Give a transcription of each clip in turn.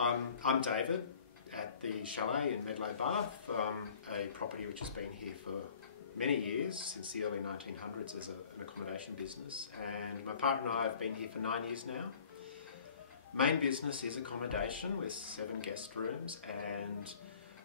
I'm David at the Chalet in Medlow Bath, a property which has been here for many years, since the early 1900s as an accommodation business, and my partner and I have been here for 9 years now. Main business is accommodation with 7 guest rooms, and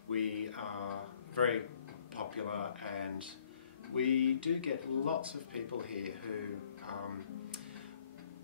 we are very popular, and we do get lots of people here who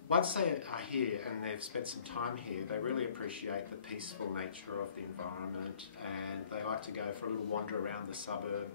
once they are here and they've spent some time here, they really appreciate the peaceful nature of the environment, and they like to go for a little wander around the suburb,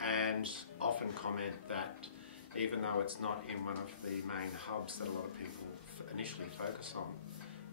and often comment that even though it's not in one of the main hubs that a lot of people initially focus on,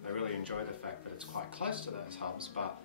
they really enjoy the fact that it's quite close to those hubs, but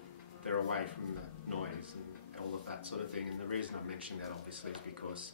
they're away from the noise and all of that sort of thing. And the reason I mention that obviously is because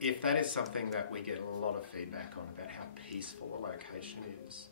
if that is something that we get a lot of feedback on, about how peaceful a location is,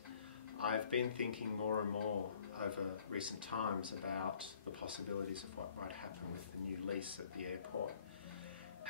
I've been thinking more and more over recent times about the possibilities of what might happen with the new lease at the airport.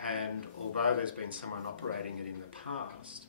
And although there's been someone operating it in the past,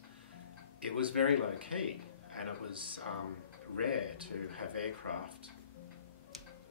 it was very low key, and it was rare to have aircraft,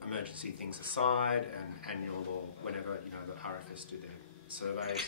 emergency things aside, and annual or whenever the RFS do their surveys.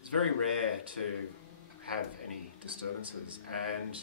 It's very rare to have any disturbances, and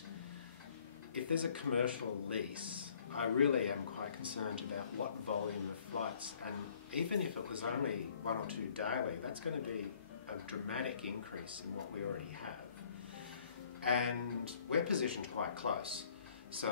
if there's a commercial lease, I really am quite concerned about what volume of flights, and even if it was only 1 or 2 daily, that's going to be a dramatic increase in what we already have. And we're positioned quite close, so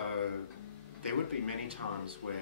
there would be many times where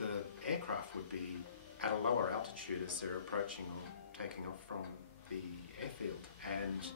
the aircraft would be at a lower altitude as they're approaching or taking off from the airfield, and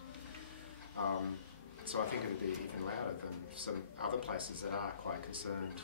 so I think it would be even louder than some other places that are quite concerned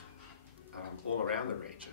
all around the region,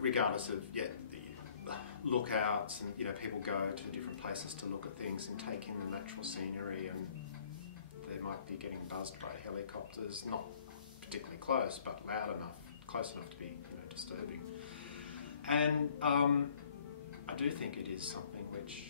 regardless of the lookouts, and people go to different places to look at things and take in the natural scenery, and they might be getting buzzed by helicopters, not particularly close, but loud enough, close enough to be disturbing. And I do think it is something which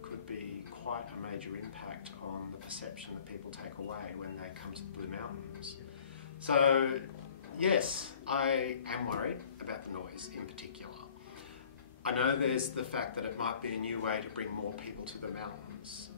could be quite a major impact on the perception that people take away when they come to the Blue Mountains. So yes, I am worried about the noise in particular. I know there's the fact that it might be a new way to bring more people to the mountains,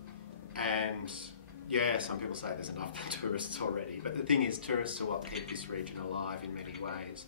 and yeah, some people say there's enough tourists already, but the thing is, tourists are what keep this region alive in many ways.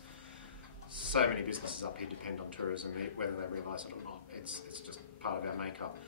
So many businesses up here depend on tourism, whether they realise it or not. It's just part of our makeup.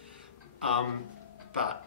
But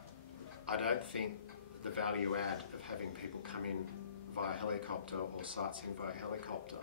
I don't think the value add of having people come in via helicopter or sightseeing via helicopter,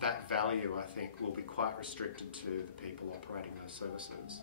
that value I think will be quite restricted to the people operating those services,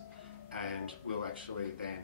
and will actually then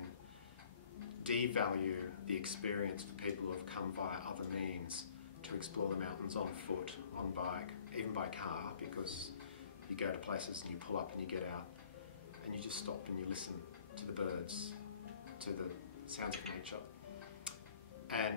devalue the experience for people who have come via other means to explore the mountains on foot, on bike, even by car, because you go to places and you pull up and you get out and you just stop and you listen to the birds, to the sounds of nature. And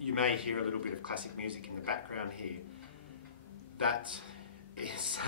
you may hear a little bit of classic music in the background here. That is,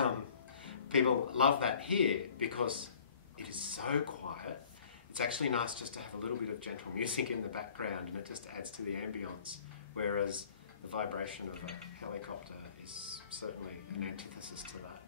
people love that here because it is so quiet. It's actually nice just to have a little bit of gentle music in the background, and it just adds to the ambience, whereas the vibration of a helicopter is certainly an antithesis to that.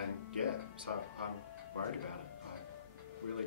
And yeah, so I'm worried about it. I really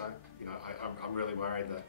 I'm really worried that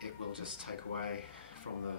it will just take away from the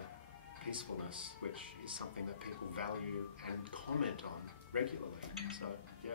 peacefulness, which is something that people value and comment on regularly. So yeah,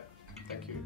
thank you.